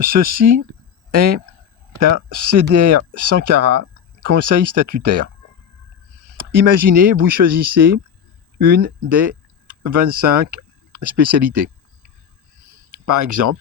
ceci est un CDR Sankara, conseil statutaire. Imaginez, vous choisissez une des 25 spécialités. Par exemple,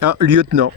un lieutenant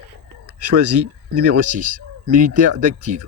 choisi numéro 6, militaire d'active.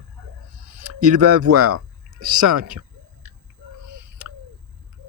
Il va avoir 5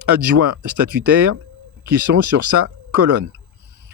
adjoints statutaires qui sont sur sa colonne.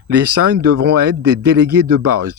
Les 5 devront être des délégués de base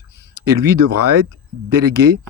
et lui devra être délégué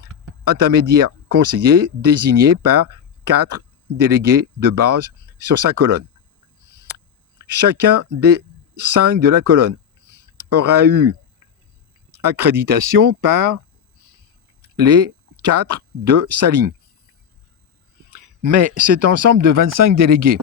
intermédiaire conseiller désigné par 4 délégués de base sur sa colonne. Chacun des 5 de la colonne aura eu accréditation par les 4 de sa ligne. Mais cet ensemble de 25 délégués,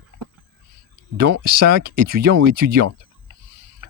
dont 5 étudiants ou étudiantes,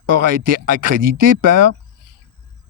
aura été accrédité par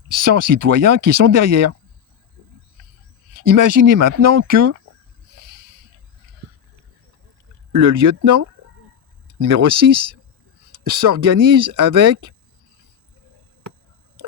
100 citoyens qui sont derrière. Imaginez maintenant que le lieutenant, numéro 6, s'organise avec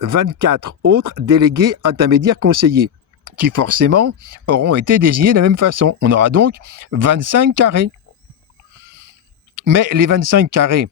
24 autres délégués intermédiaires conseillers, qui forcément auront été désignés de la même façon. On aura donc 25 carrés. Mais les 25 carrés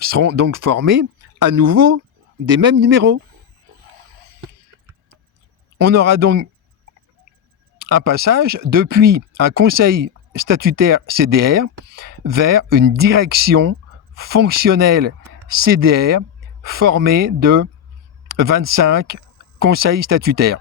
seront donc formés à nouveau des mêmes numéros. On aura donc un passage depuis un conseil statutaire CDR vers une direction fonctionnelle CDR formée de 25 conseils statutaires.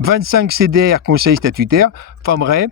25 CDR conseils statutaires formeraient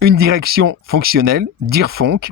une direction fonctionnelle, DIRFONC,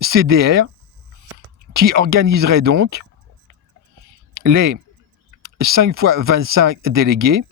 CDR, qui organiserait donc les 5 fois 25 délégués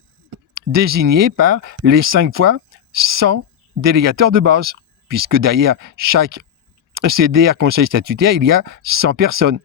désignés par les 5 fois 100 délégateurs de base, puisque derrière chaque CDR conseil statutaire, il y a 100 personnes.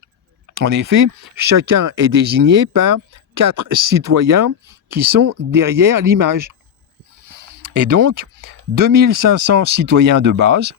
En effet, chacun est désigné par 4 citoyens qui sont derrière l'image. Et donc, 2500 citoyens de base,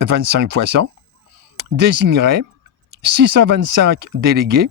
25 fois 100, désigneraient 625 délégués,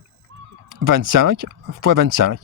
25 fois 25.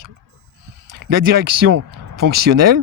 La direction fonctionnelle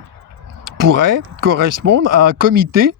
pourrait correspondre à un comité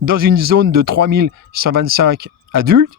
dans une zone de 3125 adultes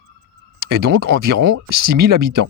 et donc environ 6000 habitants.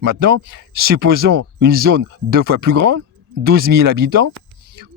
Maintenant, supposons une zone 2 fois plus grande, 12 000 habitants,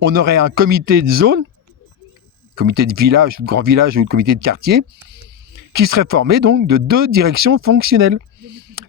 on aurait un comité de zone, comité de village, de grand village ou de comité de quartier, qui serait formé donc de 2 directions fonctionnelles.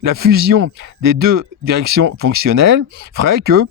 La fusion des 2 directions fonctionnelles ferait que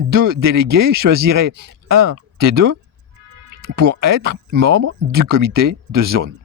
2 délégués choisiraient un des 2 pour être membre du comité de zone.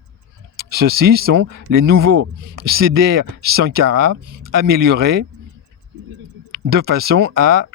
Ceux-ci sont les nouveaux CDR Sankara améliorés de façon à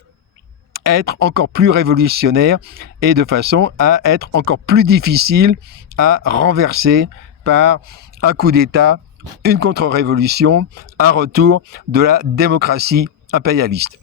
être encore plus révolutionnaires et de façon à être encore plus difficile à renverser par un coup d'État, une contre-révolution, un retour de la démocratie impérialiste.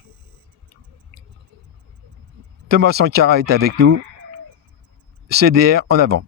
Thomas Sankara est avec nous. CDR en avant.